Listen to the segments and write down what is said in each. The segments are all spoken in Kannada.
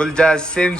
ಕುಲ್ಜಾ ಸೇಮ್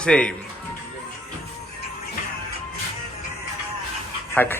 ಹಾಕ್.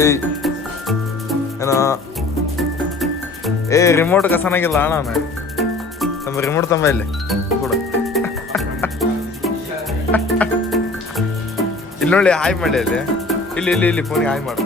ಏಯ್ ಏನೋ ರಿಮೋಟ್ ಕಸನಾಗಿಲ್ಲ ಅಣ್ಣ. ನಮ್ಮ ರಿಮೋಟ್ ತಂಬ ಇಲ್ಲಿ ಕೂಡ ಇಲ್ಲಿ ನೋಡಿ ಹಾಯ್ ಮಾಡಿ ಅಲ್ಲಿ ಇಲ್ಲಿ ಫೋನಿಗೆ ಹಾಯ್ ಮಾಡು.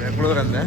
ಬೆಂಗಳೂರಂದೆ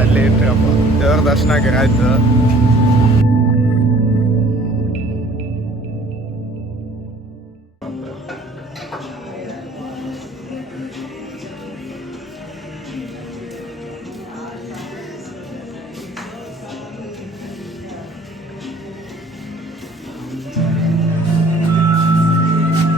ಅಲ್ಲಿ ಇಟ್ರಪ್ಪ ದೇವ್ರ ದರ್ಶನಕ್ಕೆ ಆಯ್ತು.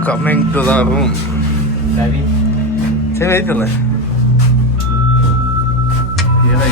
Coming to the room. ಸರಿ ಐತಲ್ಲ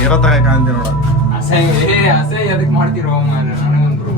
ಇರೋ ತರ ಕಾಣ್ತಿ ನೋಡ. ಅಸಹ್ಯ ಅದಕ್ಕೆ ಮಾಡ್ತಿರೋ ನನಗಂದ್ರು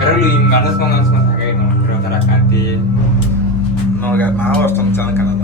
ಕರಳು ಹಿಂಗ ಅನ್ಸ್ಕೊಂಡ್ ಹಾಗೆ ನೋಡ್ತಿರೋ ತರ ಕಾಂತಿ. ನಾವು ಅಷ್ಟೊಂದು ಚೆನ್ನಾಗಿ ಕಾಣಲ್ಲ.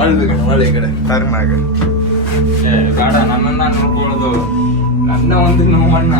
ಒಳ್ಳೆ ಈ ಕಡೆ ಟರ್ನಾಗ ಬೇಡ ನನ್ನನ್ನ ನೋಡ್ಕೊಳ್ಳೋದು. ನನ್ನ ಒಂದು ನೋವನ್ನ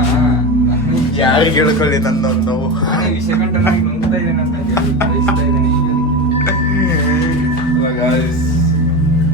ಯಾರಿಗೆ ಹೇಳ್ಕೊಳ್ಳಿ ನನ್ನೊಂದು ನೋವು. ವಿಷಯ ಕಂಡು ನನಗೆ ನುಂಗ್ತಾ ಇದ್ದೇನೆ ಅಂತ ಹೇಳಿ ಬಯಸ್ತಾ ಇದ್ದೇನೆ.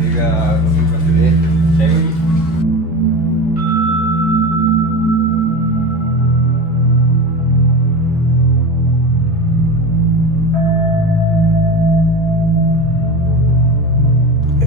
ಈಗ ಬಂದ್ವಿ.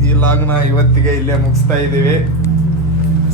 ಈ ಲಾಗ್ನ ಇವತ್ತಿಗೆ ಇಲ್ಲೇ ಮುಗಿಸ್ತಾ ಇದ್ದೀವಿ.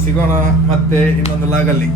ಸಿಗೋಣ ಮತ್ತೆ ಇನ್ನೊಂದು ಲಾಗಲ್ಲಿ.